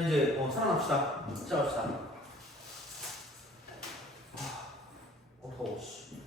자 이제 살아납시다. 시작합시다. 더워.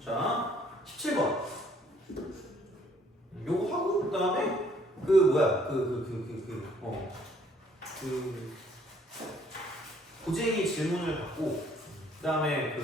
자 17번. 요거 하고 그다음에 고쟁이 질문을 받고 그다음에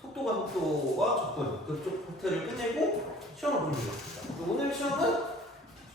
속도와 접근 그쪽 파트를 끝내고 시험을 보는 거였습니다. 오늘 시험은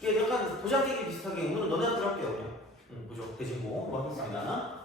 이게 약간 도장 깨기 비슷하게 오늘은 너네한테 할게요. 그냥 그죠? 대신고 하겠습니다.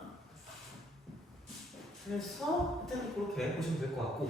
그래서 일단 그렇게 보시면 될 것 같고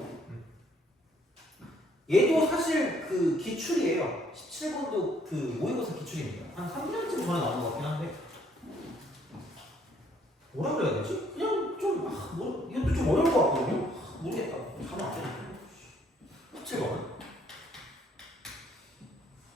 얘도 사실 그 기출이에요. 17번도 그 모의고사 기출입니다. 한 3년쯤 전에 나온 것 같긴 한데 뭐라 그래야 되지? 그냥 좀 이것도 좀 어려울 것 같거든요. 모르겠다. 가면 안 되는데. 17번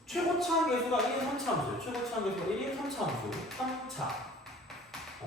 최고차항 계수가 1인 3차 함수, 최고차항 계수가 1인 3차 함수, 3차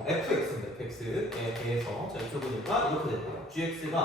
fx입니다. fx에 대해서 자 이쪽으로가 이렇게 됐고요. gx가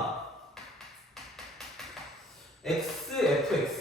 xfx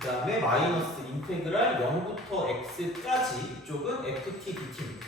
그 다음에 마이너스 인테그랄 0부터 x까지 이쪽은 ft dt입니다.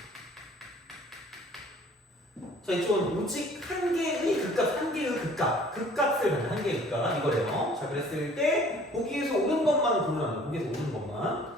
자 이쪽은 오직 한 개의 극값을 받는 한 개의 극값 이거래요. 자 그랬을 때 보기에서 옳은 것만 고르라는 거예요. 보기에서 옳은 것만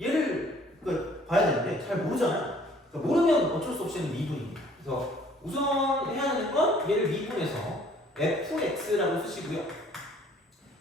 얘를 봐야 되는데 잘 모르잖아요. 그러니까 모르면 어쩔 수 없이 미분입니다. 그래서 우선 해야 하는 건 얘를 미분해서 fx라고 쓰시고요.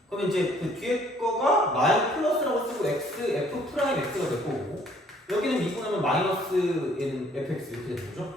그러면 이제 그 뒤에 거가 마이 플러스라고 쓰고 x, f 프라임 x가 될 거고 여기는 미분하면 마이너스 n fx 이렇게 되는 거죠.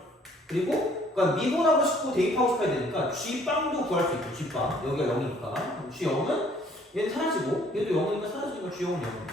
그리고 그러니까 미분하고 싶고 대입하고 싶어야 되니까 g빵도 구할 수 있고 g빵 여기가 0이니까 g0은 얘는 사라지고 얘도 0이니까 사라지니까 g0은 0입니다.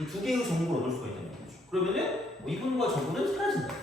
이 두 개의 정보를 넣을 수가 있다는 거죠. 그러면은 미분과 정보는 사라진다.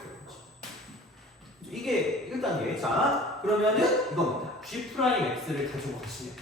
이게 1단계. 자, 그러면은 이겁니다. G'X를 가지고 가시면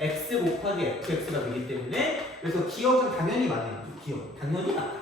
X 곱하기 FX가 되기 때문에 그래서 기억은 당연히 맞네요. 기억. 당연히 맞다.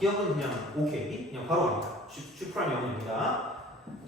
기억은 그냥 오케이. 그냥 바로 갑니다. G'X입니다.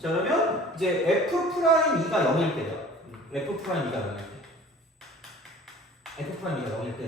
자, 그러면 이제 F'E가 0일 때요. F'E가 0일 때. F'E가 0일 때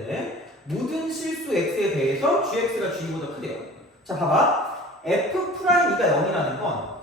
모든 실수 X에 대해서 GX가 G보다 크대요. 자, 봐봐. F'E가 0이라는 건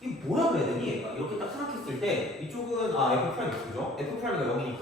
이게 뭐라 그래야 되니? 얘가 이렇게 딱 생각했을 때 이쪽은 F'X죠? F'E가 0이니까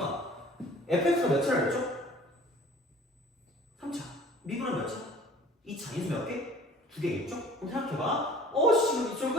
fx가 몇 차를 냈죠? 3차. 미분은 몇 차? 2차. 인수 몇 개? 2개겠죠? 그럼 생각해봐. 이쪽은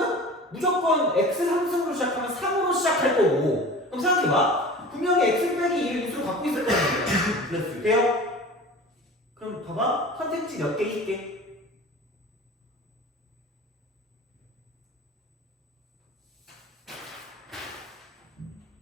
무조건 x 상승으로 시작하면 3으로 시작할 거고 그럼 생각해봐. 분명히 x 빼기 2를 인수로 갖고 있을 거란 말이야. 그랬을 때요? 그럼 봐봐. 선택지 몇 개 있게?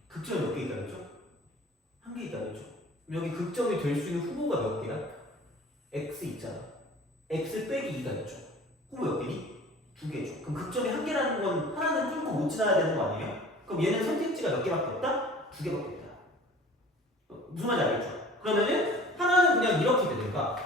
극점이 몇 개 있다 그랬죠? 한 개 있다 그랬죠? 여기 극점이 될 수 있는 후보가 몇 개야? x 있잖아. x 빼기 2가 있죠. 후보 몇 개니? 2개죠. 그럼 극점이 한 개라는 건 하나는 뚫고 못 지나야 되는 거 아니에요? 그럼 얘는 선택지가 몇 개밖에 없다? 2개밖에 없다. 무슨 말인지 알겠죠? 그러면은 하나는 그냥 이렇게 되니까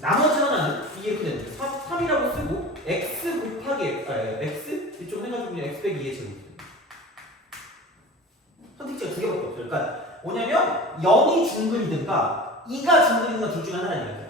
나머지 하나는 이게 이렇게 되는 거예요. 3이라고 쓰고 x 곱하기 x 이쪽은 해가지고 그냥 x 빼기 2의 제곱. 선택지가 2개밖에 없어요. 그러니까 뭐냐면 0이 중근이든가 2가 중근이든가 둘 중에 하나니까.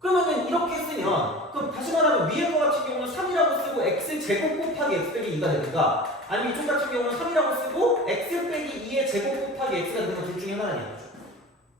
그러면은 이렇게 쓰면 그럼 다시 말하면 위에 거 같은 경우는 3이라고 쓰고 x 제곱 곱하기 x 빼기 2가 되든가 아니면 이쪽 같은 경우는 3이라고 쓰고 x 빼기 2의 제곱 곱하기 x가 되든가 둘 중에 하나니까.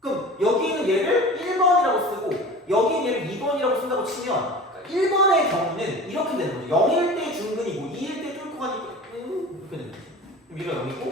그럼 여기는 얘를 1번이라고 쓰고 여기는 얘를 2번이라고 쓴다고 치면 1번의 경우는 이렇게 되는 거죠. 0일 때 중근이고 2일 때 뚫고 가니까 이렇게 되는 거죠. 그럼 얘가 0이고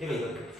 얘가 2가 되는 거죠.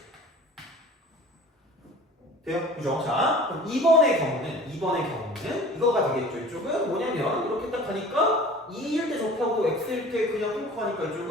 돼요? 그죠? 자, 그럼 2번의 경우는 이거가 되겠죠. 이쪽은 뭐냐면 이렇게 딱 가니까 2일 때 접하고 x일 때 그냥 뚫고 가니까 이쪽은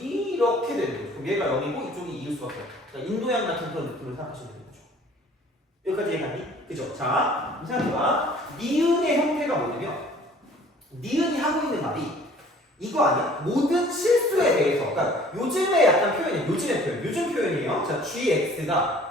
이렇게 되는 거죠. 그럼 얘가 0이고 이쪽이 2일 수밖에 없다. 인도양 같은 그런 느낌을 생각하시면 되는 거죠. 여기까지 이해가니? 그죠? 자, 생각해봐. 니은의 형태가 뭐냐면 니은이 하고 있는 말이 이거 아니야? 모든 실수에 대해서 그러니까 요즘의 약간 표현이에요. 요즘 표현이에요. 자, gx가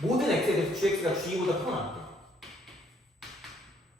모든 x에 대해서 gx가 g보다 커나는데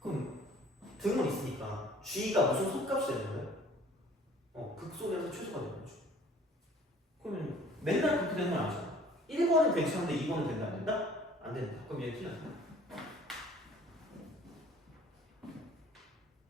그럼 등은 있으니까 g가 무슨 속값이 되는 거예요? 극소에서 최소가 되는 거죠. 그러면 맨날 그렇게 되는 건 아니잖아. 1번은 괜찮은데 2번은 된다 안 된다? 안 된다. 그럼 얘는 틀렸다.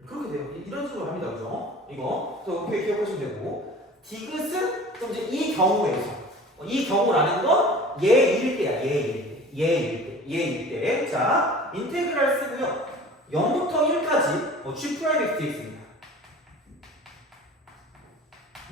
그렇게 돼요. 이런 식으로 합니다. 그죠? 이거. 그래서 이렇게 기억하시면 되고. 디귿은 또 이제 이 경우에서. 이 경우라는 건 얘일 때야. 얘일 때. 자, 인테그랄 쓰고요. 0부터 1까지 G 프라임 x dx입니다.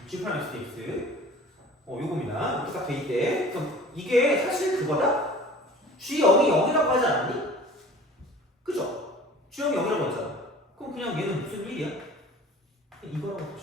G 프라임 x dx. 요겁니다. 이렇게 딱 돼 있대. 그럼 이게 사실 그거다? G0이 0이라고 하지 않았니? 그죠? G0이 0이라고 했잖아. 그럼 그냥 얘는 무슨 1이야? 이거라고 하죠.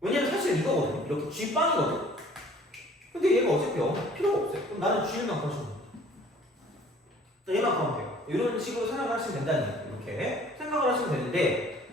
왜냐면 사실 이거거든. 이렇게 G빵이거든. 근데 얘가 어차피 0 필요가 없어요. 그럼 나는 G만 거주면 돼. 얘만 가면 돼요. 이런 식으로 생각을 하시면 된다는 얘기예요. 이렇게 생각을 하시면 되는데,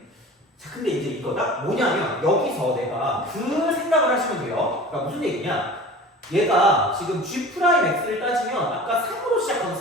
자, 근데 이제 이거다? 뭐냐면, 여기서 내가 그 생각을 하시면 돼요. 그러니까 무슨 얘기냐? 얘가 지금 G'X를 따지면, 아까 3으로 시작하면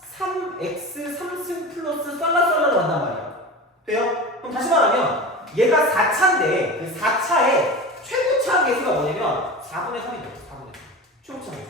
3x 3승 플러스 살라살라로 간단 말이야. 돼요? 그럼 다시 말하면, 얘가 4차인데, 그 4차의 최고차 계수가 뭐냐면, 4분의 3이 돼요. 4분의 3. 최고차 계수.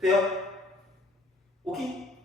돼요? 오케이?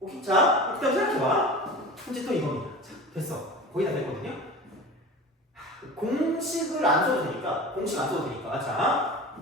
오케이? 자, 그다음 생각해봐. 문제 또 이겁니다. 자, 됐어. 거의 다 됐거든요. 공식 안 써도 되니까. 자,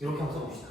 이렇게 한번 써봅시다.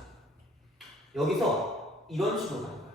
여기서 이런 식으로 가는 거야.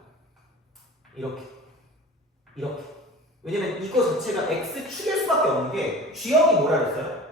이렇게. 왜냐면 이거 자체가 x축일 수밖에 없는 게 G형이 뭐라 그랬어요?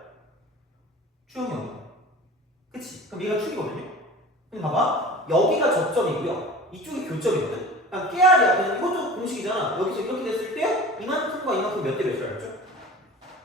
G형이 0이고. 그치? 그럼 얘가 축이거든요. 근데 봐봐. 여기가 접점이고요. 이쪽이 교점이거든. 그냥 깨알이야. 그냥 이것도 공식이잖아. 여기서 이렇게 됐을 때 이만큼과 이만큼 몇 대 몇을 알죠?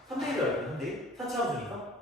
3대 1을 알죠. 근데 4차 함수니까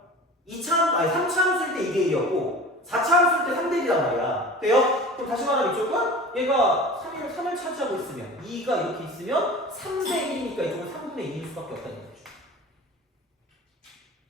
3차 함수일 때 이게 1이었고 4차 함수일 때 3대 1이란 말이야. 돼요? 그럼 다시 말하면 이쪽은 얘가 3을 차지하고 있으면 2가 이렇게 있으면 3대 1이니까 이쪽은 3분의 2일 수밖에 없다는 거죠.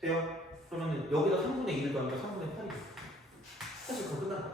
돼요? 그러면 여기다 3분의 2를 더하니까 3분의 8이죠. 사실 그거 끝난다.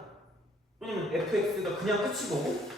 왜냐면 fx가 그냥 끝이고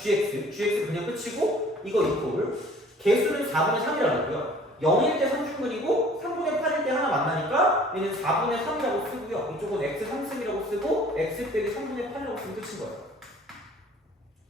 gx 그냥 끝이고 이거 이꼴 개수는 4분의 3이라고 했고요. 0일 때 3중근이고 3분의 8일 때 하나 만나니까 얘는 4분의 3이라고 쓰고요. 이쪽은 x 3승이라고 쓰고 x 빼기 3분의 8이라고 쓰면 끝인 거예요.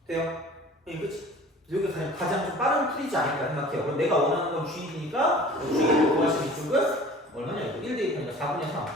돼요? 이게 끝이. 여기 가장 좀 빠른 풀이지 않을까 생각해요. 그럼 내가 원하는 건 g이니까 g를 구하시면 이쪽은 얼마냐 이거 1 대입하니까 4분의 3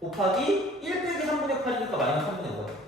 곱하기 1 빼기 3분의 8이니까 마이너스 3분의 5거든요.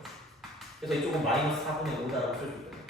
그래서 이쪽은 마이너스 4분의 5다라고 쓸 수 있거든요.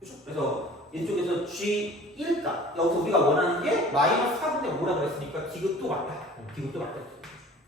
그죠? 그래서 이쪽에서 G1값 여기서 우리가 원하는 게 마이너스 4분의 5라고 했으니까 디귿도 맞다. 디귿도 맞다.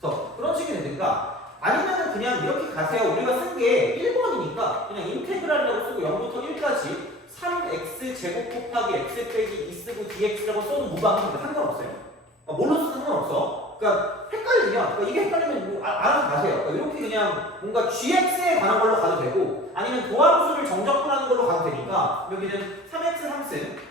그래서 그런 식이 되니까 아니면은 그냥 이렇게 가세요. 우리가 쓴 게 1번이니까 그냥 인테그랄이라고 쓰고 0부터 1까지 3x 제곱 곱하기 x 빼기 2 쓰고 dx라고 써도 무방하니까 상관없어요. 뭘로 쓰든 상관없어. 그러니까 헷갈리면, 이게 헷갈리면 뭐 알아서 가세요. 그러니까 이렇게 그냥 뭔가 gx에 관한 걸로 가도 되고, 아니면 도함수를 정적분하는 걸로 가도 되니까, 여기는 3x 3승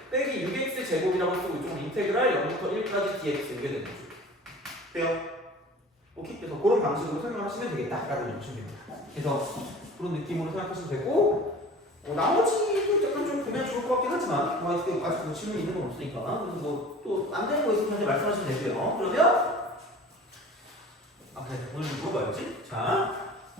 빼기 6x 제곱이라고 쓰고, 이쪽은 인테그랄 0부터 1까지 dx 이게 되는 거죠. 돼요? 오케이? 그래서 그런 방식으로 설명하시면 되겠다. 라고 보시면 됩니다. 그래서 그런 느낌으로 생각하시면 되고, 나머지도 약간 좀 보면 좋을 것 같긴 하지만, 아직 질문이 있는 건 없으니까, 그래서 또 안 되는 거 있으면 말씀하시면 되고요. 그러면, 그래. 오늘 뭐 물어봐야지. 자,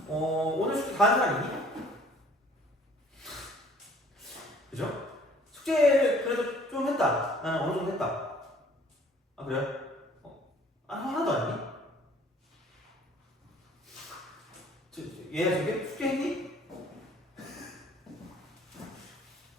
오늘 숙제 다 한 사람이니? 그죠? 숙제를 그래도 좀 했다. 나는 어느 정도 했다. 그래? 하나도 안 했니? 얘야 저게? 숙제 했니?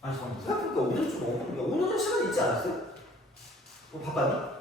잠깐만. 생각해보니까 오늘 좀 오늘은 시간 있지 않았어요? 바빴니?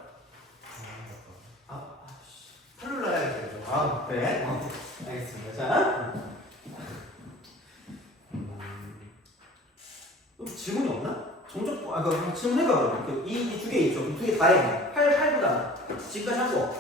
팔로 해야겠죠. 그래? 알겠습니다. 자. 질문이 없나? 질문해봐. 이 두 개 있죠. 이 두 개 다 해. 8보다. 지금까지 한 거.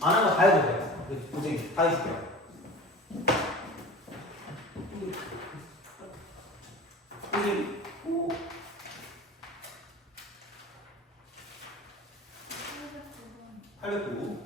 안 한 거 다 해도 돼요. 고생이 다 해줄게요. 오. 809.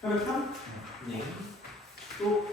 803? 네. 또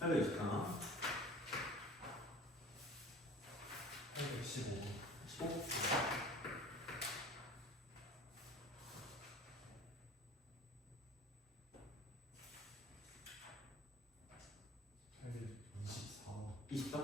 823. 815. 15. 24?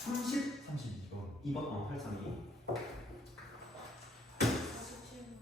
30, 32번. 2번, 832.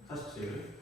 47.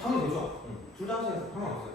당연히 되죠. 둘 다 하세요. 상관없어요.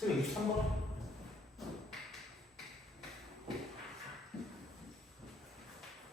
763번.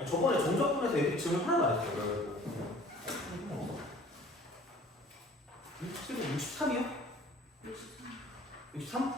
저번에 정적분에서 이렇게 질문 하나도 안 했어요. 63이요? 63?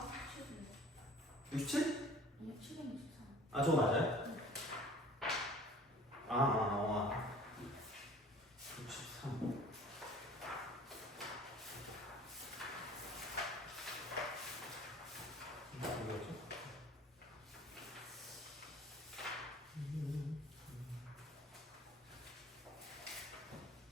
67? 아, 저거 맞아요? 아. 63.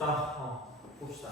자, 봅시다.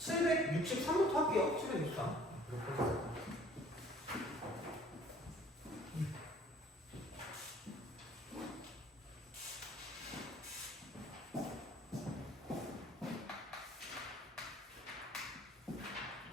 763부터 할게요. 763.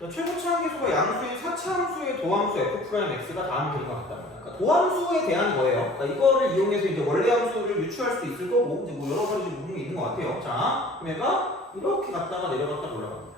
최고차항계수가 양수인 4차함수의 도함수 f'x가 다음 결과 같답니다. 그러니까 도함수에 대한 거예요. 그러니까 이거를 이용해서 이제 원래 함수를 유추할 수 있을 거고, 이제 뭐 여러 가지 부분이 있는 것 같아요. 자, 그럼 얘가 이렇게 갔다가 내려갔다 올라갑니다.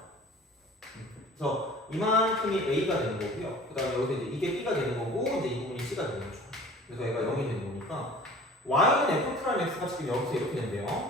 그래서 이만큼이 a가 되는 거고요. 그 다음에 여기서 이제 이게 b가 되는 거고, 이제 이 부분이 c가 되는 거죠. 그래서 얘가 0이 되는 거니까 y는 f'x가 지금 여기서 이렇게 된대요.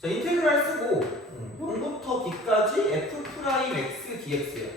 자, 인테그랄 쓰고 0부터 b까지 f'x dx예요.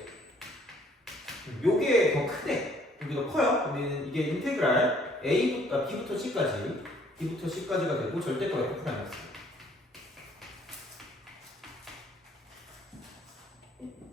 요게 더 크대. 여기 더 커요. 그러면 이게 인테그랄 b부터 c까지가 되고 절대값 f'x.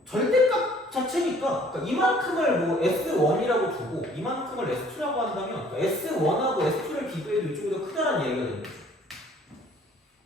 절대값 자체니까 그러니까 이만큼을 뭐 S1이라고 두고 이만큼을 S2라고 한다면 그러니까 S1하고 S2를 비교해도 이쪽이 더 크다라는 얘기가 되는 거죠.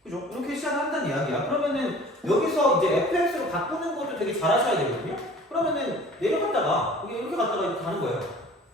그죠? 이렇게 시작한다는 이야기야. 그러면은 여기서 이제 fx로 바꾸는 것도 되게 잘하셔야 되거든요. 그러면은 내려갔다가 이렇게 갔다가 이렇게 가는 거예요.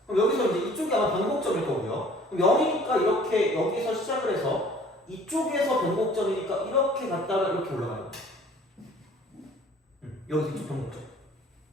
그럼 여기서 이제 이쪽이 아마 변곡점일 거고요. 그럼 0이니까 이렇게 여기서 시작을 해서 이쪽에서 변곡점이니까 이렇게 갔다가 이렇게 올라가는 거예요. 여기서 이쪽 변곡점.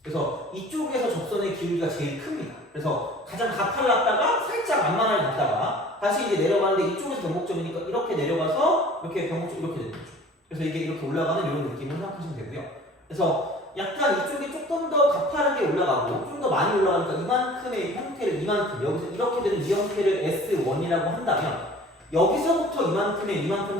그래서 이쪽에서 접선의 기울기가 제일 큽니다. 그래서 가장 가팔랐다가 살짝 만만하게 갔다가 다시 이제 내려가는데 이쪽에서 변곡점이니까 이렇게 내려가서 이렇게 변곡점 이렇게 되는 거죠. 그래서 이게 이렇게 올라가는 이런 느낌을 생각하시면 되고요. 그래서 약간 이쪽이 조금 더 가파르게 올라가고 좀 더 많이 올라가니까 이만큼의 형태를 여기서 이렇게 되는 이 형태를 S1이라고 한다면 여기서부터 이만큼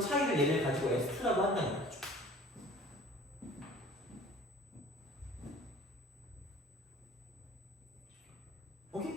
차이를 얘를 가지고 S2라고 한다는 거죠. 오케이?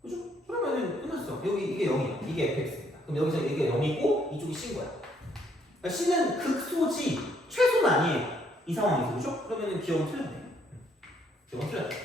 그죠? 그러면은 끝났어. 여기 이게 0이야. 이게 fx입니다. 그럼 여기서 이게 0이고 이쪽이 c인 거야. 그러니까 c는 극소지 최소는 아니에요. 이 상황에서. 그죠? 그러면은 기억은 틀렸네. 기억은 틀렸다.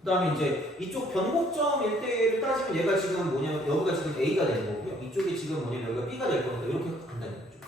그 다음에 이제 이쪽 변곡점 일대를 따지면 얘가 지금 뭐냐면 여기가 지금 a가 되는 거고요. 이쪽이 지금 뭐냐면 여기가 b가 될 거니까 이렇게 간다는 거죠.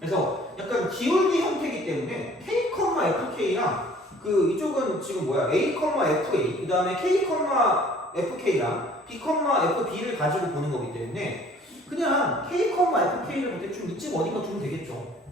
그래서 약간 기울기 형태이기 때문에 k, fk랑 그 이쪽은 지금 뭐야 a, fa 그 다음에 k, fk랑 b, fb를 가지고 보는 거기 때문에 그냥 k, fk를 뭐 대충 이쯤 어딘가 두면 되겠죠.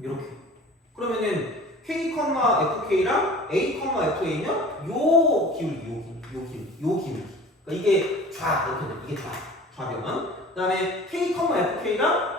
이렇게. 그러면은 k, fk랑 a, fa면 요 기울기. 그러니까 이게 이렇게 돼. 이게 좌변. 그 다음에 k, fk랑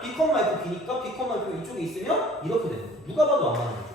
b, fb니까 b, fb 이쪽에 있으면 이렇게 되는 거예요. 누가 봐도 안 맞는 거죠.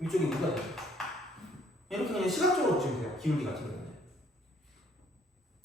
이쪽이 누가 되는 거죠. 이렇게 그냥 시각적으로 보시면 돼요. 기울기 같은 경우는.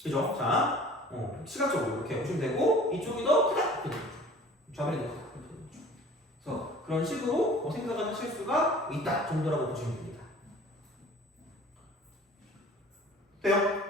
그죠? 자, 시각적으로 이렇게 보시면 되고 이쪽이 더 크다. 좌변이 더 크다. 그래서 그런 식으로 생각을 하실 수가 있다 정도라고 보시면 됩니다. 돼요?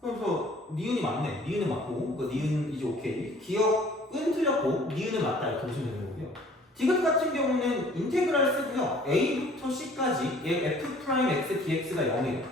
그래서 니은이 맞네. 니은은 맞고 그 니은 이제 오케이. 기억은 틀렸고 니은은 맞다 이렇게 보시면 되는 거고요. 디귿 같은 경우는 인테그랄 쓰고요. a부터 c까지 얘 f 프라임 x dx가 0이에요.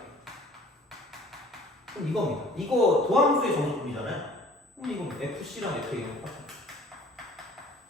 그럼 이겁니다. 이거 도함수의 정적분이잖아요. 그럼 이거 fc랑 fa랑 똑같아요.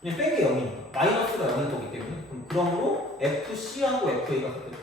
그냥 뺀 게 0이니까 마이너스가 0일 거기 때문에 그러므로 fc하고 fa가 같거든요.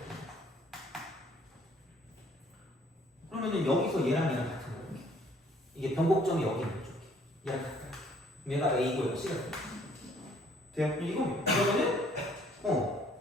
그러면은 여기서 얘랑 같은 거예요. 이게 변곡점이 여기 있는 쪽. 얘랑 같아요. 얘가 a고 얘가 c가 돼요. 이겁니다. 그러면은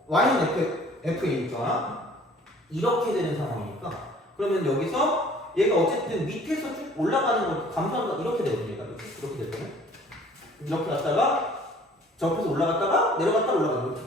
y는 fa니까 이렇게 되는 상황이니까 그러면 여기서 얘가 어쨌든 밑에서 쭉 올라가는 걸 감소한다 이렇게 되거든요. 얘가 이렇게 되거든요. 이렇게 갔다가 저 앞에서 올라갔다가 내려갔다가 올라가는 거죠.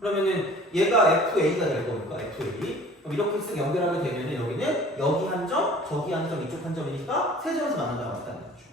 그러면은 얘가 FA가 될 거니까 FA. 그럼 이렇게 쓱 연결하게 되면은 여기는 여기 한 점, 저기 한 점, 이쪽 한 점이니까 세 점에서 만난다고 왔다는 거죠.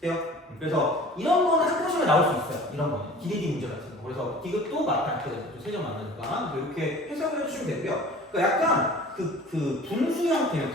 돼요? 그래서 이런 거는 해보시면 나올 수 있어요. 이런 거는 기대기 문제 같은 거. 그래서 디귿도 맞다 이렇게 되죠. 세 점 만나니까 이렇게 해석을 해주시면 되고요. 그러니까 약간 그 분수 형태면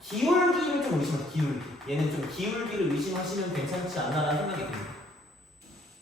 기울기를 좀 의심하세요. 기울기. 얘는 좀 기울기를 의심하시면 괜찮지 않나라는 생각이 듭니다.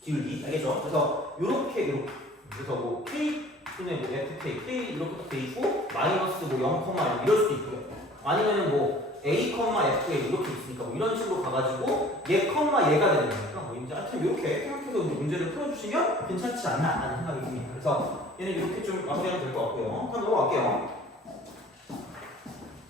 기울기, 알겠죠? 그래서 요렇게 그래서 뭐 K분의 뭐 FK, K 이렇게 돼 있고 마이너스 뭐 0, 이럴 수도 있고요. 아니면은 뭐 A, FA 이렇게 있으니까 뭐 이런 식으로 가가지고 얘, 얘가 되는 거니까 뭐 이제 하여튼 이렇게 생각해서 문제를 풀어주시면 괜찮지 않나 라는 생각이 듭니다. 그래서 얘는 이렇게 좀 마무리하면 될 것 같고요. 한번 넘어갈게요.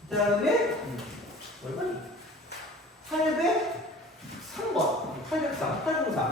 그 다음에 얼마니? 803번 803 803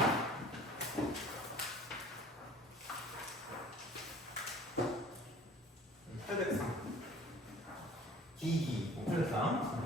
기기 803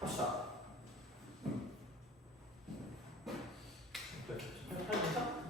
합시다. 803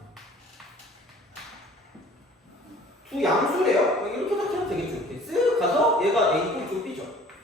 두 양수래요. 이렇게 생각하면 되겠죠. 이렇게 쓱 가서 얘가 A고 이쪽으로 B죠.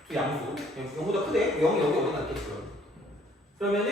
두 양수 0보다 크대. 0이 여기 어디 갔겠죠. 그러면은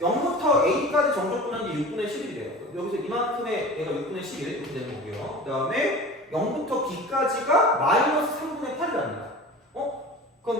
0부터 A까지 정적분한 게 6분의 11이 돼요. 여기서 이만큼의 얘가 6분의 11 이렇게 되는 거고요. 그 다음에 0부터 B까지가 마이너스 3분의 8이랍니다. 그럼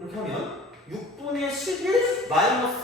이렇게 하면 6분의 11 마이너스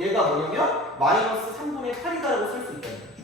얘가 뭐냐면 마이너스 3분의 8이다라고 쓸 수 있다는 거죠.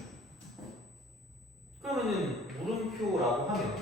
그러면은 물음표라고 하면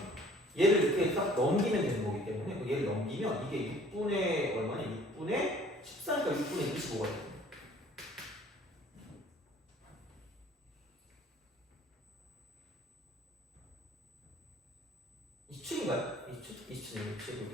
얘를 이렇게 딱 넘기면 되는 거기 때문에 얘를 넘기면 이게 6분의 얼마냐? 6분의 14니까 6분의 25가 돼요.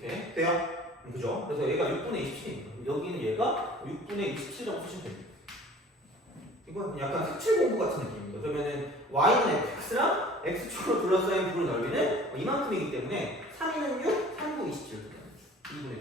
이렇게 돼요? 그죠? 그래서 얘가 6분의 27입니다. 여기는 얘가 6분의 27이라고 쓰시면 됩니다. 이건 약간 색칠 공부 같은 느낌입니다. 그러면은 y는 fx랑 x축으로 둘러싸인 부를 넓이는 이만큼이기 때문에 3는 6, 3구 27 2분의 9.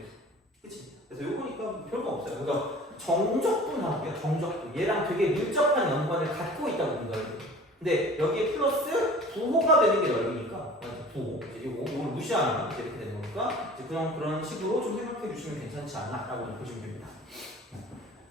그치? 그래서 요거니까 별거 없어요. 그래서 정적분하고요. 정적분. 얘랑 되게 밀접한 연관을 갖고 있다고 본다는 거예요. 근데 여기에 플러스 부호가 되는 게 넓이니까 부호. 이제 요걸 무시하면 이제 이렇게 되는 거니까 이제 그런 식으로 좀 생각해 주시면 괜찮지 않나라고 보시면 됩니다.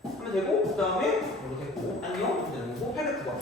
하면 되고 그 다음에 이거 됐고 안녕 이렇게 되는 거고 809번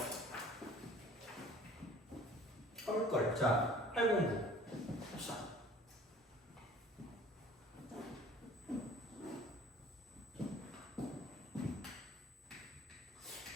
화물걸. 자 809 합시다.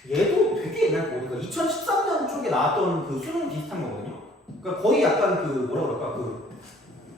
얘도 되게 옛날 거니까 2013년 쪽에 나왔던 그 수능 비슷한 거거든요. 그러니까 거의 약간 그 뭐라 그럴까 그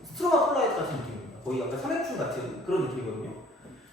스트로마 폴라이트 같은 느낌입니다. 거의 약간 삼액충 같은 그런 느낌이거든요.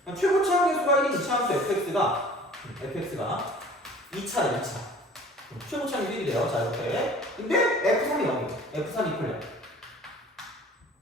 그러니까 최고 차항계수가 1인 2차 함수 fx가 2차래 2차. 최고 차항이 1이래요. 자 이렇게. 근데 f3이 0이에요. f3 이퀄 0.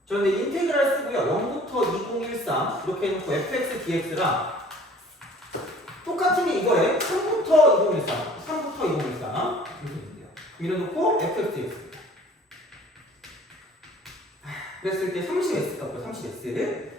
저는 인테그랄 쓰고요. 0부터 2013 이렇게 해놓고 fx dx랑 똑같은 게 이거에 3부터 2013 이렇게 돼요. 밀어놓고 fx dx. 그랬을 때 30s 값이요. 30s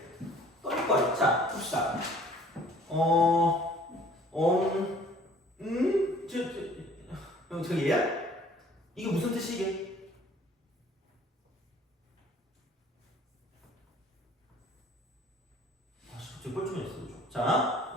떨거리. 자 봅시다. 저기 얘야? 이게 무슨 뜻이게? 갑자기 뻘쭘해졌어. 자,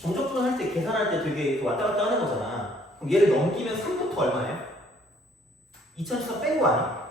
정적분 할 때 계산할 때 되게 왔다 갔다 하는 거잖아. 그럼 얘를 넘기면 3부터 얼마예요? 2014 뺀 거 아니야?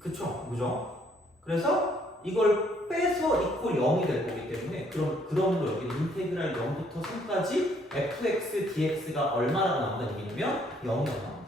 그쵸? 그죠? 그래서 이걸 빼서 이퀄 0이 될 거기 때문에 그럼으로 여기는 인테그랄 0부터 3까지 fx dx가 얼마라고 나온다는 얘기냐면 0이라고 나오는 거죠.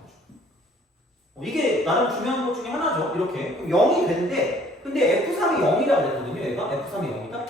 이게 나름 중요한 것 중에 하나죠. 이렇게 그럼 0이 되는데 근데 f3이 0이라고 그랬거든요. 얘가 f3이 0이다.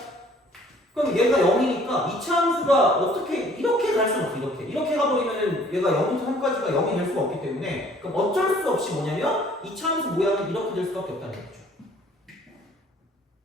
그럼 얘가 0이니까 이차 함수가 어떻게 이렇게 갈 수는 없어. 이렇게 가버리면은 얘가 0부터 3까지가 0이 될 수가 없기 때문에 그럼 어쩔 수 없이 뭐냐면 이차 함수 모양은 이렇게 될 수밖에 없다는 거죠.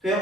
돼요?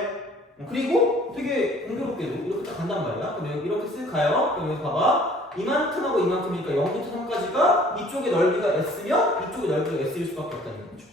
그리고 되게 공교롭게도 이렇게 딱 간단 말이야. 그럼 이렇게 쓱 가요. 그럼 여기 봐봐. 이만큼하고 이만큼이니까 0부터 3까지가 이쪽의 넓이가 s면 이쪽의 넓이가 s일 수밖에 없다는 거죠.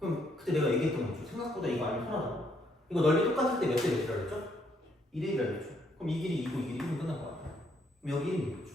그럼 그때 내가 얘기했던 거죠. 생각보다 이거 알면 편하다고. 이거 넓이 똑같을 때 몇 대 몇이라고 했죠? 2대 1이라고 했죠. 그럼 이 길이 2고 이 길이 1이면 끝난 거야. 그럼 여기 1이 있는 거죠.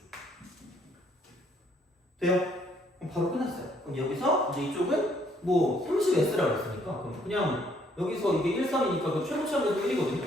돼요? 그럼 바로 끝났어요. 그럼 여기서 이제 이쪽은 뭐 30s라고 했으니까 그럼 그냥 여기서 이게 1, 3이니까 그 최고치함에서 1이거든요.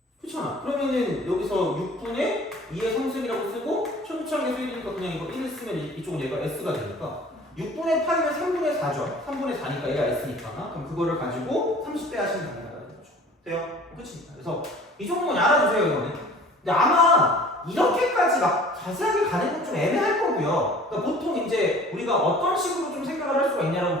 그렇잖아. 그러면은 여기서 6분의 2의 3승이라고 쓰고 최고치함에서 1이니까 그냥 이거 1 쓰면 이쪽은 얘가 s가 되니까 6분의 8이면 3분의 4죠. 3분의 4니까 얘가 s니까 그럼 그거를 가지고 30배 하시면 된다는 거죠. 돼요? 끝입니다. 그래서 이 정도는 알아두세요 이거는. 근데 아마 이렇게까지 막 자세하게 가는 건 좀 애매할 거고요. 그러니까 보통 이제 우리가 어떤 식으로 좀 생각을 할 수가 있냐라고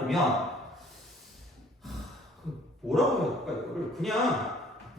보면 뭐라고 해야 될까 이거를 그냥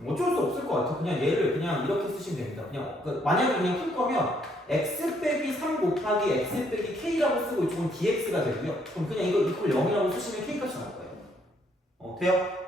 어쩔 수 없을 것 같아. 그냥 얘를 그냥 이렇게 쓰시면 됩니다. 그냥 만약에 그냥 풀 거면 x 빼기 3 곱하기 x 빼기 k라고 쓰고 이쪽은 dx가 되고요. 그럼 그냥 이거 이퀄 0이라고 쓰시면 k 값이 나올 거예요. 돼요?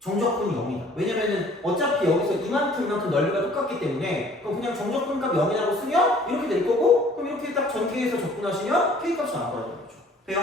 정적분이 0이다. 왜냐면은 어차피 여기서 이만큼 넓이가 똑같기 때문에 그럼 그냥 정적분 값 0이라고 쓰면 이렇게 될 거고 그럼 이렇게 딱 전개해서 적분하시면 k 값이 나올 거라는 거죠. 돼요?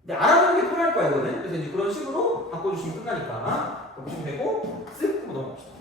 근데 알아두는 게 편할 거야 이거는. 그래서 이제 그런 식으로 바꿔주시면 끝나니까 보시면 되고 쓱 한번 넘어갑시다.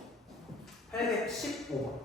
815번.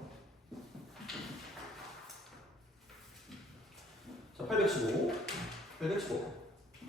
자, 815번.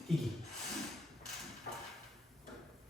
디기.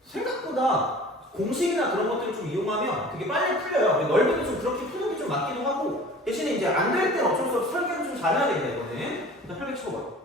생각보다 공식이나 그런 것들을 좀 이용하면 되게 빨리 풀려요. 넓이도 좀 그렇게 푸는 게 좀 맞기도 하고 대신에 이제 안 될 때는 어쩔 수 없이 설계를 좀 잘해야 된다 이거는. 자, 815번.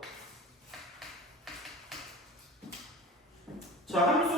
자, 함수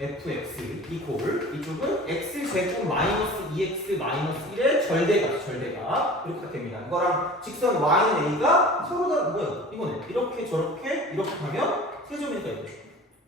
fx 이퀄 이쪽은 x제곱 마이너스 2x 마이너스 1의 절대값 이렇게 딱 됩니다. 이거랑 직선 y는 a가 서로 다 뭐야? 이거는 이렇게 저렇게 이렇게 하면 세점이니까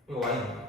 이거 y는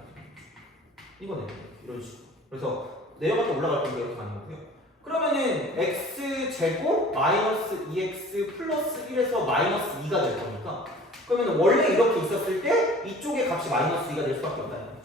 이거는 이런 식으로. 그래서 내려갔다 올라갈 건데 이렇게 가는 거고요. 그러면은 x제곱 마이너스 2x 플러스 1에서 마이너스 2가 될 거니까 그러면 원래 이렇게 있었을 때 이쪽의 값이 마이너스 2가 될 수밖에 없다는 거죠.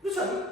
그렇지 않니?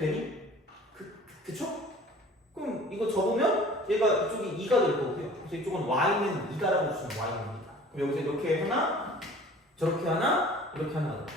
되니? 그쵸? 그럼 이거 접으면 얘가 이쪽이 2가 될 거고요. 그래서 이쪽은 y는 2다라고 주시면 y는 2다. 그럼 여기서 이렇게 하나, 저렇게 하나, 이렇게 하나 될 거죠.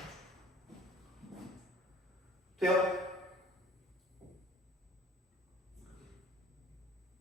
돼요?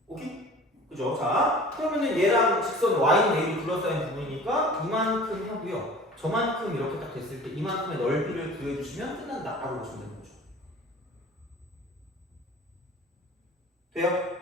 오케이? 그죠? 자, 그러면은 얘랑 직선 y는 a로 둘러싸인 부분이니까 이만큼 하고요. 저만큼 이렇게 딱 됐을 때 이만큼의 넓이를 구해주시면 끝난다 라고 보시면 되는 거죠. 돼요?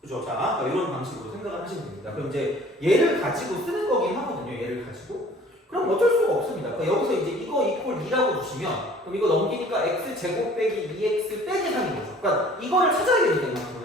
그죠? 자, 이런 방식으로 생각을 하시면 됩니다. 그럼 이제 얘를 가지고 쓰는 거긴 하거든요. 얘를 가지고. 그럼 어쩔 수가 없습니다. 그러니까 여기서 이제 이거 이퀄 2라고 주시면 그럼 이거 넘기니까 x제곱 빼기 2x 빼기 3인 거죠. 그러니까 이거를 찾아야 되니까 이만큼은.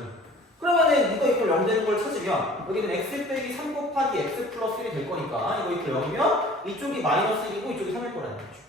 그러면은 이거 이퀄 0 되는 걸 찾으면 여기는 x 빼기 3 곱하기 x 플러스 1이 될 거니까 이거 이퀄 0이면 이쪽이 마이너스 1이고 이쪽이 3일 거라는 거죠.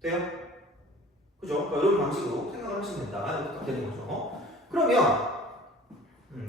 돼요? 그죠? 그러니까 이런 방식으로 생각을 하시면 된다. 이렇게 딱 되는 거죠. 그러면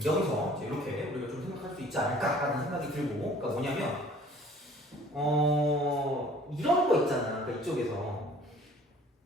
여기서 이제 이렇게 우리가 좀 생각할 수 있지 않을까라는 생각이 들고, 그러니까 뭐냐면 이런 거 있잖아. 그러니까 이쪽에서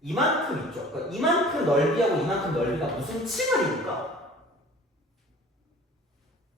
이만큼 있죠. 그러니까 이만큼 넓이하고 이만큼 넓이가 무슨 층을 이룰까?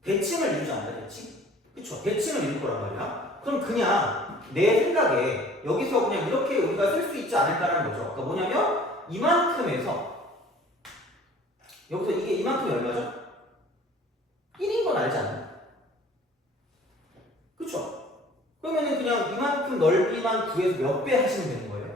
대칭을 이루지 않나요? 대칭? 그쵸? 대칭을 이룰 거란 말이야. 그럼 그냥 내 생각에 여기서 그냥 이렇게 우리가 쓸 수 있지 않을까라는 거죠. 그러니까 뭐냐면 이만큼에서 여기서 이게 이만큼이 얼마죠? 1인 건 알지 않나요? 그쵸? 그러면은 그냥 이만큼 넓이만 구해서 몇 배 하시면 되는 거예요?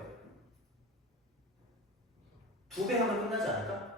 2배 하면 끝나지 않을까?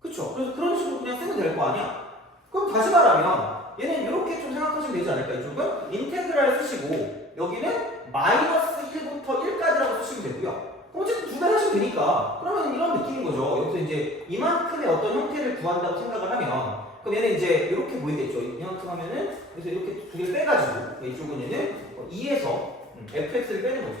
그쵸? 그래서 그런 식으로 그냥 쓰면 될 거 아니야? 그럼 다시 말하면 얘는 이렇게 좀 생각하시면 되지 않을까? 이쪽은 인테그랄 쓰시고 여기는 마이너스 1부터 1까지라고 쓰시면 되고요. 어쨌든 2배 하시면 되니까 그러면 이런 느낌인 거죠. 여기서 이제 이만큼의 어떤 형태를 구한다고 생각을 하면 그럼 얘는 이제 이렇게 보이겠죠. 이만큼 하면은 그래서 이렇게 2개를 빼가지고 이쪽은 얘는 2에서 fx를 빼는 거죠.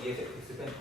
2에서 fx를 빼는 거.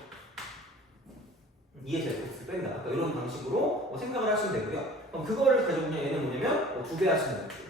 2에서 fx를 뺀다. 그러니까 이런 방식으로 생각을 하시면 되고요. 그럼 그거를 가지고 그냥 얘는 뭐냐면 2배 하시면 돼요.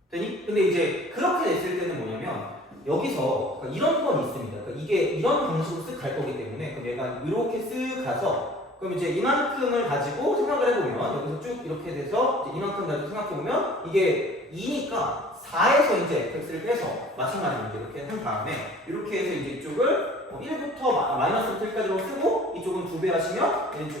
되니? 근데 이제 그렇게 냈을 때는 뭐냐면 여기서 그러니까 이런 건 있습니다. 그러니까 이게 이런 방식으로 쓱 갈 거기 때문에 그럼 얘가 이렇게 쓱 가서 그럼 이제 이만큼을 가지고 생각을 해보면 여기서 쭉 이렇게 돼서 이제 이만큼 가지고 생각해보면 이게 2니까 4에서 이제 fx를 빼서 마찬가지로 이제 이렇게 한 다음에 이렇게 해서 이제 이쪽을 1부터 마이너스부터 1까지로 쓰고 이쪽은 2배 하시면 얘는 좀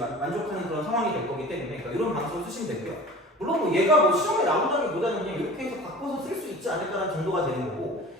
만족하는 그런 상황이 될 거기 때문에 그러니까 이런 방식으로 쓰시면 되고요. 물론 뭐 얘가 뭐 시험에 나온다기보다는 그냥 이렇게 해서 바꿔서 쓸 수 있지 않을까라는 정도가 되는 거고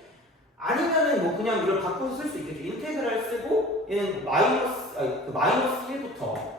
아니면은 뭐 그냥 이걸 바꿔서 쓸 수 있겠죠. 인테그랄 쓰고 얘는 마이너스 1부터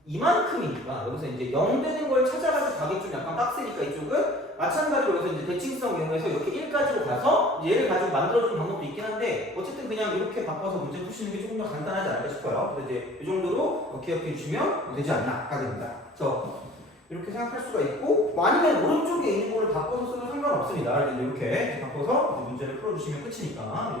이만큼이니까 여기서 이제 0 되는 걸 찾아가서 가기 좀 약간 빡세니까 이쪽은 마찬가지로 여기서 이제 대칭성 이용해서 이렇게 1까지로 가서 얘를 가지고 만들어주는 방법도 있긴 한데 어쨌든 그냥 이렇게 바꿔서 문제 푸시는 게 조금 더 간단하지 않을까 싶어요. 그래서 이제 이 정도로 기억해 주시면 되지 않나가 됩니다. 그래서 이렇게 생각할 수가 있고 뭐 아니면 오른쪽에 있는 거를 바꿔서 써도 상관없습니다. 이렇게 바꿔서 문제를 풀어주시면 끝이니까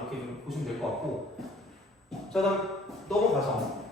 이렇게 좀 보시면 될 것 같고 자 다음 넘어가서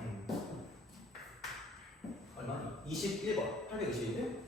얼마? 21번 821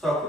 자,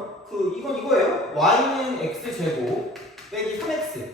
이건 이거예요. y는 x제곱 빼기 3x.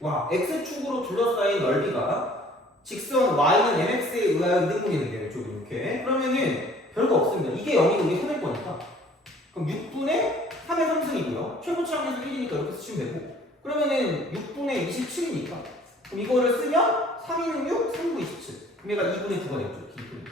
와, x축으로 둘러싸인 넓이가 직선 y는 mx에 의하여 이등분이 된대요. 이쪽 이렇게. 그러면은 별거 없습니다. 이게 0이고 이게 3일 거니까. 그럼 6분의 3의 3승이고요. 최고차항에서 1이니까 이렇게 쓰시면 되고. 그러면은 6분의 27이니까. 그럼 이거를 쓰면 3, 2는 6, 3, 9, 27. 그럼 얘가 2분의 9가 되죠. 2분의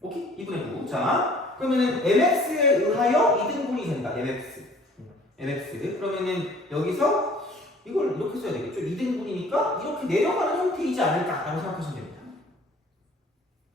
9. 오케이? 2분의 9. 자. 그러면은 mx에 의하여 이등분이 된다. mx. 그러면은 여기서 이걸 이렇게 써야 되겠죠. 이등분이니까 이렇게 내려가는 형태이지 않을까라고 생각하시면 됩니다.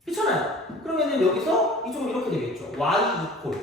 그렇잖아요. 그러면은 여기서 이쪽은 이렇게 되겠죠. y 이퀄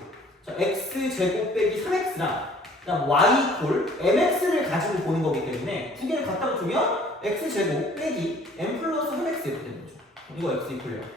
자 x 제곱 빼기 3x랑 그다음 y 이퀄 mx를 가지고 보는 거기 때문에 두 개를 갖다 붙으면 x 제곱 빼기 m 플러스 3x 이렇게 되는 거죠. 이거 x 이퀄이요.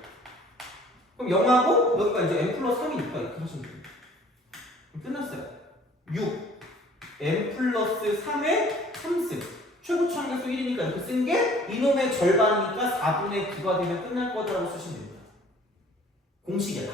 그럼 0하고 여기가 이제 m 플러스 3이니까 이렇게 하시면 됩니다. 끝났어요. 6 m 플러스 3의 3승 최고차항계수 1이니까 이렇게 쓴 게 이놈의 절반이니까 4분의 9가 되면 끝날 거다라고 쓰시면 됩니다. 공식이야.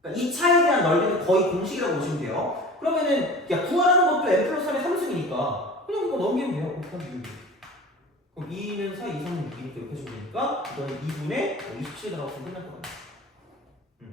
그러니까 이 차에 대한 넓이는 거의 공식이라고 보시면 돼요. 그러면은 야 구하라는 것도 m 플러스 3의 3승이니까 그냥 이거 넘기면 돼요. 그럼 2는 4, 2, 3은 6이니까 이렇게 해주면 되니까 이거는 2분의 27 들어가서 끝날 거 같아요.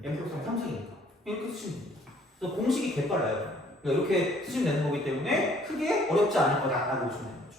m 플러스 3승이니까 이렇게 쓰시면 됩니다. 그래서 공식이 개빨라요. 그러니까 이렇게 쓰시면 되는 거기 때문에 크게 어렵지 않을 거다라고 보시면 되는 거죠.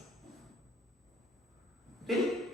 되니?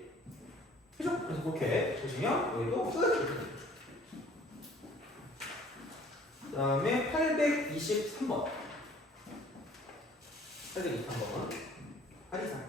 그죠? 그래서 그렇게 보시면 여기도 끝! 그 다음에 823번 823번 하리산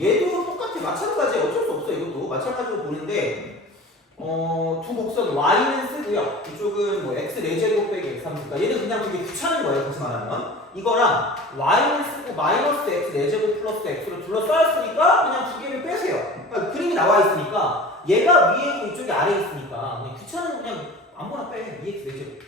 얘도 똑같아. 마찬가지 어쩔 수 없어. 이것도 마찬가지로 보는데 두 곡선 y는 쓰고요. 이쪽은 뭐 x 4제곱 빼기 x 3니까 얘는 그냥 되게 귀찮은 거예요. 다시 말하면 이거랑 y는 쓰고 마이너스 x 4제곱 플러스 x로 둘러싸였으니까 그냥 두 개를 빼세요. 그러니까 그림이 나와 있으니까 얘가 위에 있고 이쪽이 아래에 있으니까 그냥 귀찮은 거 그냥 아무거나 빼. 2x 4제곱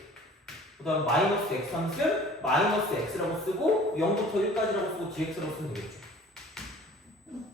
그 다음 마이너스 x 3승 마이너스 x라고 쓰고 0부터 1까지라고 쓰고 dx라고 쓰면 되겠죠.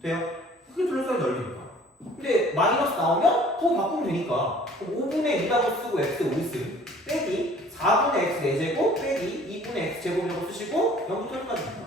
돼요? 그게 둘러싸인 넓이니까. 근데 마이너스 나오면 더 바꾸면 되니까. 그럼 5분의 2라고 쓰고 x 5있음 빼기 4분의 x 4제곱 빼기 2분의 x 제곱이라고 쓰시고 0부터 1까지입니다.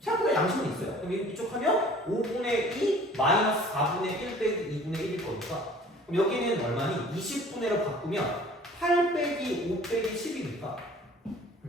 생각보다 양심은 있어요. 그럼 이쪽 하면 5분의 2 마이너스 4분의 1 빼기 2분의 1일 거니까. 그럼 여기는 얼마니? 20분의로 바꾸면 8 빼기 5 빼기 10이니까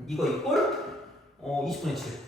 이거 이꼴 20분의 7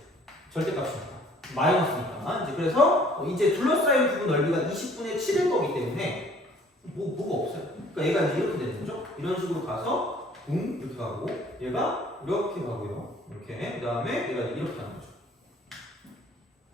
절대값이니까 마이너스니까. 이제 그래서 이제 둘러싸인 부분 넓이가 20분의 7일 거기 때문에 뭐가 없어요. 그러니까 얘가 이제 이렇게 되는 거죠. 이런 식으로 가서 이렇게 가고 얘가 이렇게 가고요. 이렇게 그 다음에 얘가 이렇게 가는 거죠.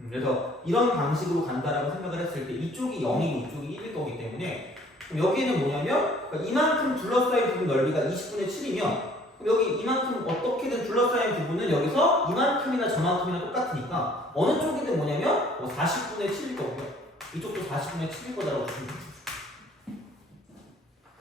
그래서 이런 방식으로 간다라고 생각을 했을 때 이쪽이 0이고 이쪽이 1일 거기 때문에 그럼 여기는 뭐냐면 그러니까 이만큼 둘러싸인 부분 넓이가 20분의 7이면 여기 이만큼 어떻게든 둘러싸인 부분은 여기서 이만큼이나 저만큼이나 똑같으니까 어느 쪽이든 뭐냐면 40분의 7일 거고요. 이쪽도 40분의 7일 거다라고 보시면 됩니다.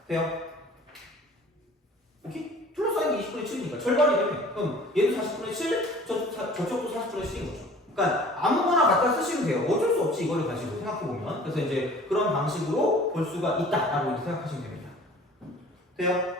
돼요? 오케이? 둘러싸인 게 20분의 7이니까 절반이 되면 그럼 얘도 40분의 7, 저쪽도 40분의 7인 거죠. 그러니까 아무거나 갖다 쓰시면 돼요. 어쩔 수 없이 이거를 가지고 생각해보면. 그래서 이제 그런 방식으로 볼 수가 있다라고 생각하시면 됩니다. 돼요?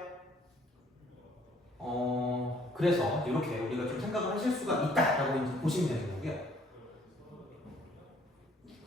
그래서 이렇게 우리가 좀 생각을 하실 수가 있다라고 이제 보시면 되는 거고요.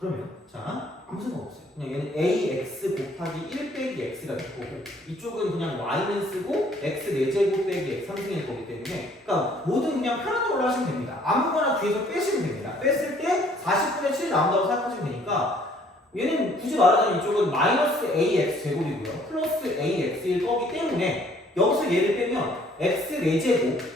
그러면 자 아무 생각 없어요. 그냥 얘는 ax 곱하기 1 빼기 x가 될 거고 이쪽은 그냥 y는 쓰고 x 4제곱 빼기 x 3승일 거기 때문에 그러니까 뭐든 그냥 편한 걸로 하시면 됩니다. 아무거나 뒤에서 빼시면 됩니다. 뺐을 때 40분의 7 나온다고 생각하시면 되니까 얘는 굳이 말하자면 이쪽은 마이너스 ax 제곱이고요. 플러스 ax일 거기 때문에 여기서 얘를 빼면 x 4제곱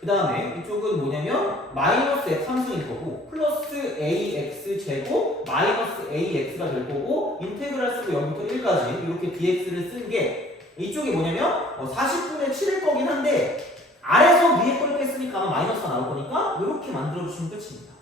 그 다음에 이쪽은 뭐냐면 마이너스 x 3승일 거고 플러스 ax 제곱 마이너스 ax가 될 거고 인테그랄 쓰고 0부터 1까지 이렇게 dx를 쓴 게 이쪽이 뭐냐면 40분의 7일 거긴 한데 아래서 위에 걸 뺐으니까 아마 마이너스가 나올 거니까 이렇게 만들어주시면 끝입니다.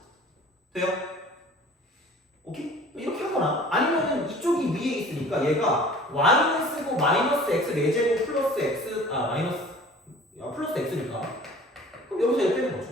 돼요? 오케이? 이렇게 하거나 아니면은 이쪽이 위에 있으니까 얘가 y는 쓰고 마이너스 x 4제곱 플러스 x 플러스 x니까 그럼 여기서 얘를 빼는 거죠.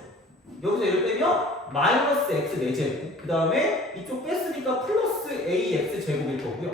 여기서 얘를 빼면 마이너스 x 4제곱 그 다음에 이쪽 뺐으니까 플러스 ax 제곱일 거고요.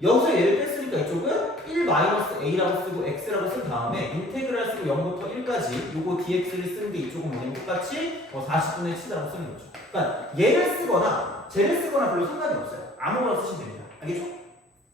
여기서 얘를 뺐으니까 이쪽은 1 마이너스 a라고 쓰고 x라고 쓴 다음에 인테그랄 쓰고 0부터 1까지 요거 dx를 쓰는 게 이쪽은 뭐냐면 똑같이 40분의 7이라고 쓰는 거죠. 그러니까 얘를 쓰거나 쟤를 쓰거나 별로 상관이 없어요. 아무거나 쓰시면 됩니다. 알겠죠?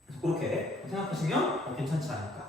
그래서 그렇게 생각하시면 괜찮지 않을까.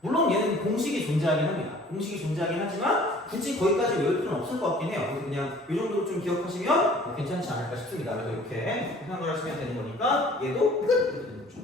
물론 얘는 공식이 존재하긴 합니다. 공식이 존재하긴 하지만 굳이 거기까지 외울 필요는 없을 것 같긴 해요. 그래서 그냥 이 정도로 좀 기억하시면 괜찮지 않을까 싶습니다. 그래서 이렇게 생각을 하시면 되는 거니까 얘도 끝! 이렇게 되는 거죠.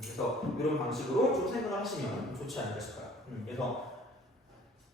그래서 이런 방식으로 좀 생각을 하시면 좋지 않을까 싶어요. 그래서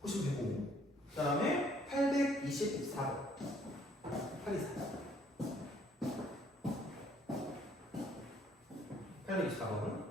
보시면 되고 그 다음에 824번 824번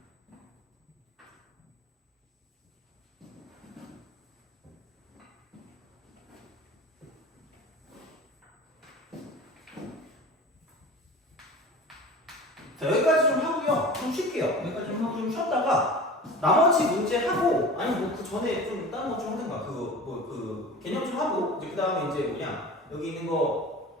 자, 여기까지 좀 하고요. 좀 쉴게요. 여기까지 좀 하고 좀 쉬었다가 나머지 문제 하고 아니 뭐 그 전에 좀 다른 거 좀 하든가 그 개념 좀 하고 이제 그 다음에 이제 뭐냐 여기 있는 거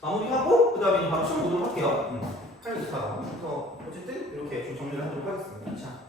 마무리하고 그 다음에 바로 시험 보도록 할게요. 824번. 그래서 어쨌든 이렇게 좀 정리를 하도록 하겠습니다. 자,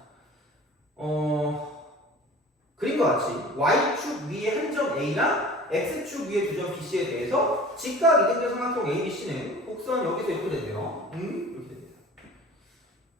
그림과 같이 y축 위에 한 점 a랑 x축 위에 두 점 bc에 대해서 직각 이등변 삼각형 abc는 곡선 여기서 이렇게 된대요. 이렇게 됩니다.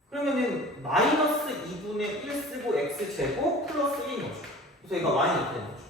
그러면은 마이너스 2분의 1 쓰고 x제곱 플러스 1인 거죠. 그래서 얘가 y는 이렇게 되는 거죠.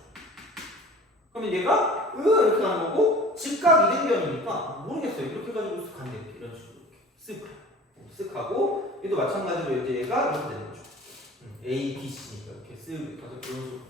그러면 얘가 이렇게 가는 거고 직각 이등변이니까 모르겠어요. 이렇게 가지고 쓱 간대. 이런 식으로 이렇게 쓱 하고 얘도 마찬가지로 이제 얘가 이렇게 되는 거죠. A, B, C니까 이렇게 쓱 가서 이런 식으로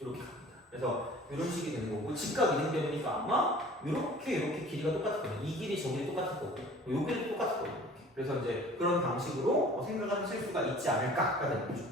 이렇게 갑니다. 그래서 이런 식이 되는 거고 직각 이등변이니까 아마 이렇게 길이가 똑같을 거예요. 이 길이 저 길이 똑같을 거고 요 길이 똑같을 거예요. 이렇게. 그래서 이제 그런 방식으로 생각을 하실 수가 있지 않을까가 되는 거죠.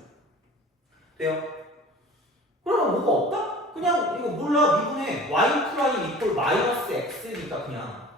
돼요? 그러면 뭐가 없다? 그냥 이거 몰라 미분의 y 프라임 이퀄 마이너스 x니까 그냥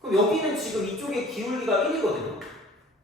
그럼 여기는 지금 이쪽의 기울기가 1이거든요.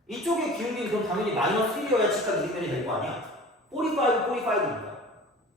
이쪽의 기울기는 그럼 당연히 마이너스 1이어야 직각 이등변이 될 거 아니야? 45입니다.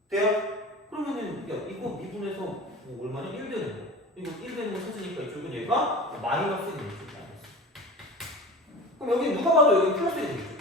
돼요? 그러면은 야 이거 미분해서 뭐 얼마냐? 1 되는 거. 이거 1 되는 거 찾으니까 이쪽은 얘가 마이너스 1이 되겠죠. 그럼 여기 누가 봐도 여기 플러스 1이 되겠죠.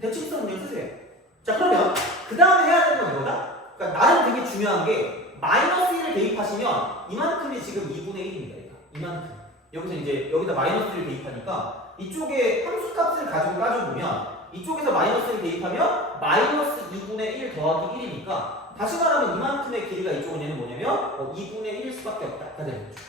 대칭성 문제 쓰세요. 자, 그러면 그 다음에 해야 되는 건 이거다. 그러니까 나름 되게 중요한 게 마이너스 1을 대입하시면 이만큼이 지금 2분의 1입니다. 이만큼. 여기서 이제 여기다 마이너스 1을 대입하니까 이쪽에 함수값을 가지고 따져보면 이쪽에서 마이너스 1을 대입하면 마이너스 2분의 1 더하기 1이니까 다시 말하면 이만큼의 길이가 이쪽은 얘는 뭐냐면 2분의 1일 수밖에 없다. 가 되는 거죠.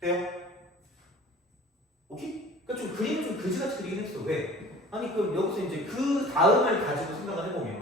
돼요? 오케이? 그러니까 좀 그림을 좀 그지같이 그리긴 했어. 왜? 아니 그럼 여기서 이제 그 다음을 가지고 생각을 해보면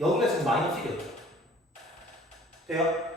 여기가 지금 마이너스 1이었죠. 돼요?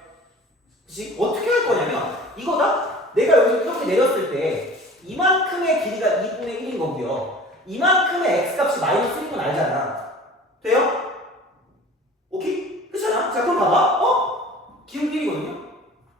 어떻게 할 거냐면 이거다. 내가 여기서 이렇게 내렸을 때 이만큼의 길이가 2분의 1인 거고요. 이만큼의 x값이 마이너스 1인 건 알잖아. 돼요? 오케이? 그렇잖아. 자 그럼 봐봐. 기울기 1이거든요.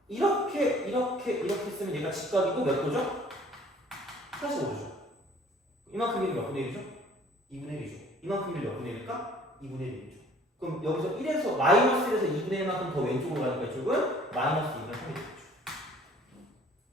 이렇게 쓰면 얘가 직각이고 몇 도죠? 45도죠. 이만큼 1이 몇 분의 1이죠? 2분의 1이죠. 이만큼 1이 몇 분의 1일까? 2분의 1이죠. 그럼 여기서 1에서 마이너스 1에서 2분의 1만큼 더 왼쪽으로 가니까 이쪽은 마이너스 2분의 3이 되겠죠.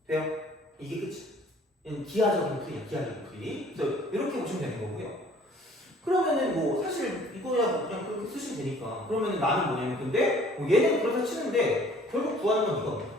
돼요? 이게 끝이. 기하적인 풀이야. 기하적인 풀이. 그래서 이렇게 보시면 되는 거고요. 그러면은 뭐 사실 이거야 그냥 그렇게 쓰시면 되니까. 그러면은 나는 뭐냐면 근데 얘는 그렇다 치는데 결국 구하는 건 이겁니다.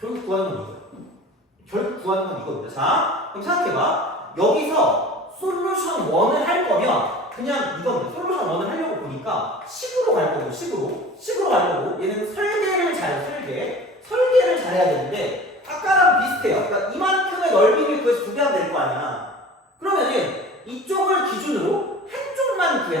결국 구하는 건 이겁니다. 자, 그럼 생각해봐. 여기서 솔루션 1을 할 거면 그냥 이겁니다. 솔루션 1을 하려고 보니까 식으로 갈 거고 식으로 가려고 얘는 설계를 잘해야 되는데 아까랑 비슷해요. 그러니까 이만큼의 넓이를 구해서 두 개 하면 될 거 아니야. 그러면은 이쪽을 기준으로 한쪽만 구해.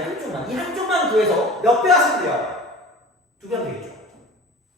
이 한쪽만 구해서 몇 배 하시면 돼요? 두 배 하면 되겠죠.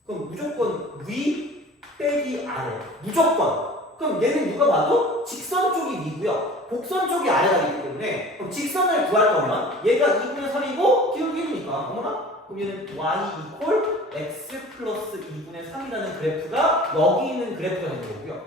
그럼 무조건 위 빼기 아래. 무조건. 그럼 얘는 누가 봐도 직선 쪽이 위고요. 곡선 쪽이 아래가 있기 때문에 그럼 직선을 구할 거면 얘가 2분의 3이고 기울기 1이니까 어머나? 그럼 얘는 y 이퀄 x 플러스 2분의 3이라는 그래프가 여기 있는 그래프가 되는 거고요.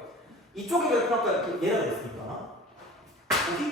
이쪽의 그래프가 아까 얘가 됐으니까 오케이?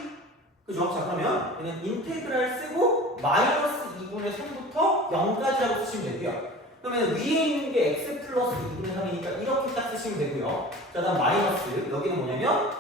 그죠? 자 그러면 얘는 인테그랄 쓰고 마이너스 2분의 3부터 0까지라고 쓰시면 되고요. 그러면 위에 있는 게 x 플러스 2분의 3이니까 이렇게 딱 쓰시면 되고요. 자 다음 마이너스 여기는 뭐냐면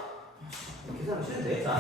계산하면 쉬운데 자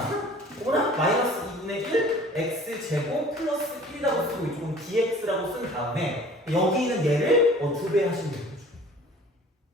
이거는 마이너스 2분의 1 x 제곱 플러스 1이라고 쓰고 이쪽은 dx라고 쓴 다음에 여기 있는 얘를 2배 하시면 되는 거죠.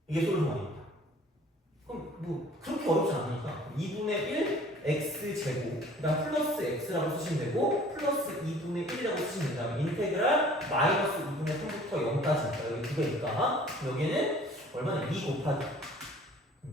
이게 솔루션입니다. 그럼 뭐 그렇게 어렵지 않으니까 2분의 1 x 제곱 그다음 플러스 x라고 쓰시면 되고 플러스 2분의 1이라고 쓰시면 된다면 인테그랄 마이너스 2분의 3부터 0까지니까 여기 두 개니까 여기는 얼마나 2 곱하기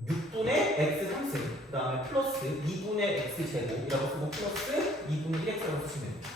6분의 x 3승 그 다음에 플러스 2분의 x 제곱이라고 쓰고 플러스 2분의 1x라고 쓰시면 됩니다.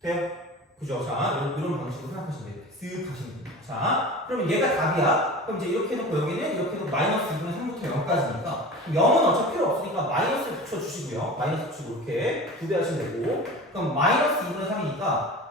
돼요? 그죠? 자 이런 방식으로 생각하시면 돼요. 쓱 하시면 됩니다. 자 그러면 얘가 답이야. 그럼 이제 이렇게 해놓고 여기는 이렇게 해놓고 마이너스 2분의 3부터 0까지니까 0은 어차피 필요 없으니까 마이너스 붙여주시고요. 마이너스 붙이고 이렇게 2배 하시면 되고 그럼 마이너스 2분의 3이니까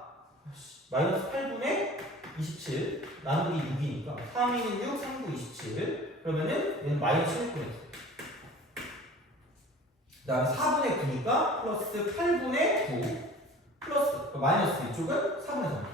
마이너스 8분의 27 나누기 6이니까 3는 6, 3구 27 그러면은 얘는 마이너스 1분의 9 그 다음에 4분의 9니까 플러스 8분의 9 플러스 마이너스 이쪽은 4분의 3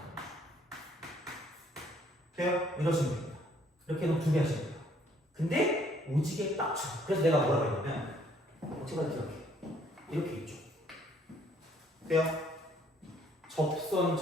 돼요? 이러시면 됩니다. 이렇게 해서 2배 하시면 돼요. 근데 오지게 빡쳐. 그래서 내가 뭐라고 했냐면 제가 이렇게 있죠. 돼요? 접선이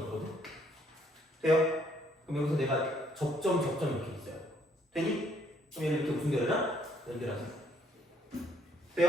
있거든. 돼요? 그럼 여기서 내가 접점 이렇게 있어요. 되니? 그럼 얘를 이렇게 무슨 대로냐? 연결하세요. 돼요?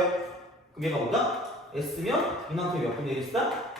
그럼 얘가 뭐다? S면 이만큼 몇 분의 1이다?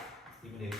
2분의 1.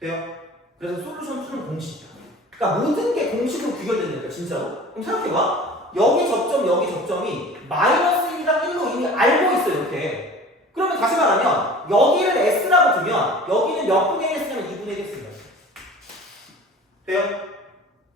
돼요? 그래서 솔루션 2는 공식이야. 그러니까 모든 게 공식으로 귀결된다니까 진짜로. 그럼 생각해봐. 여기 접점이 마이너스 1이랑 1로 이미 알고 있어 이렇게. 그러면 다시 말하면 여기를 S라고 두면 여기는 몇 분의 1 쓰냐면 2분의 1 쓰는 거야. 돼요?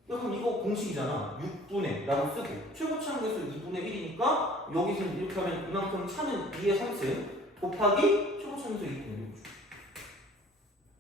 그럼 이거 공식이잖아. 6분의 라고 쓰고 최고차항에서 2분의 1이니까 여기서 이렇게 하면 이만큼 차는 2의 3승 곱하기 최고차항에서 2분의 1이죠.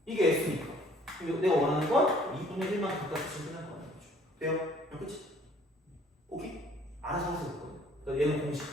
이게 S니까. 내가 원하는 건 2분의 1만 갖다 쓰시면 끝날 거 아니에요. 돼요? 그렇지? 오케이? 알아서 하세요. 그러니까 얘는 공식.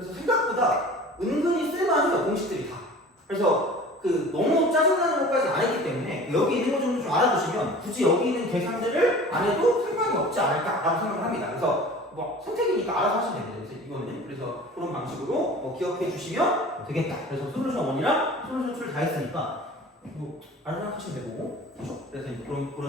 그래서 생각보다 은근히 쓸만해요, 공식들이 다. 그래서 그 너무 짜증나는 것까지는 안 했기 때문에 여기 있는 거 좀 알아두시면 굳이 여기 있는 계산들을 안 해도 상관이 없지 않을까라고 생각을 합니다. 그래서 뭐 선택이니까 알아서 하시면 됩니다. 그래서 이거는 그래서 그런 방식으로 기억해 주시면 되겠다. 그래서 솔루션 1이랑 솔루션 2를 다 했으니까 뭐 알아서 하시면 되고, 그렇죠? 그래서 이제 그런 식으로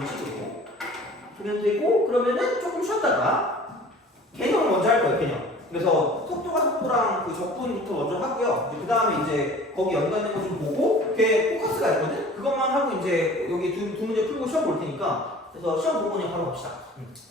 하면 되고, 그러면은 조금 쉬었다가 개념을 먼저 할 거예요. 개념. 그래서 속도랑 그 적분부터 먼저 하고요. 그 다음에 이제 거기 연관된 거 좀 보고, 걔 포커스가 있거든? 그것만 하고 이제 여기 두 문제 풀고 시험 볼 테니까, 그래서 시험 보고 그냥 바로 갑시다.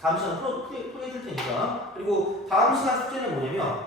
다음 시간 풀어줄 테니까. 그리고 다음 시간 숙제는 뭐냐면,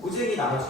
고쟁이 나머지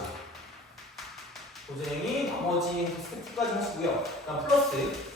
스텝2까지 하시고요. 그다음 플러스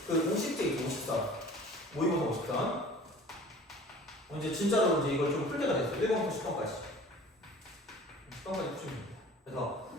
그 50제 있죠, 50선. 모의고사 50선. 이제 진짜로 이제 이걸 좀 풀 때가 됐어요. 1번부터 10번까지. 10번까지 푸시면 됩니다. 그래서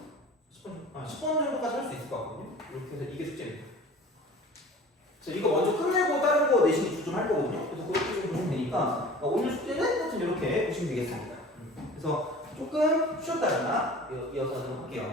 10번 정도까지 할 수 있을 것 같거든요. 이렇게 해서 이게 숙제입니다. 그래서 이거 먼저 끝내고 다른 거 내신 기출 좀 할 거거든요. 그래서 그렇게 좀 보시면 되니까 오늘 숙제는 하여튼 이렇게 보시면 되겠습니다. 그래서 조금 쉬었다가 이어서 하도록 할게요.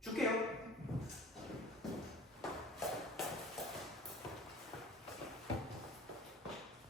줄게요.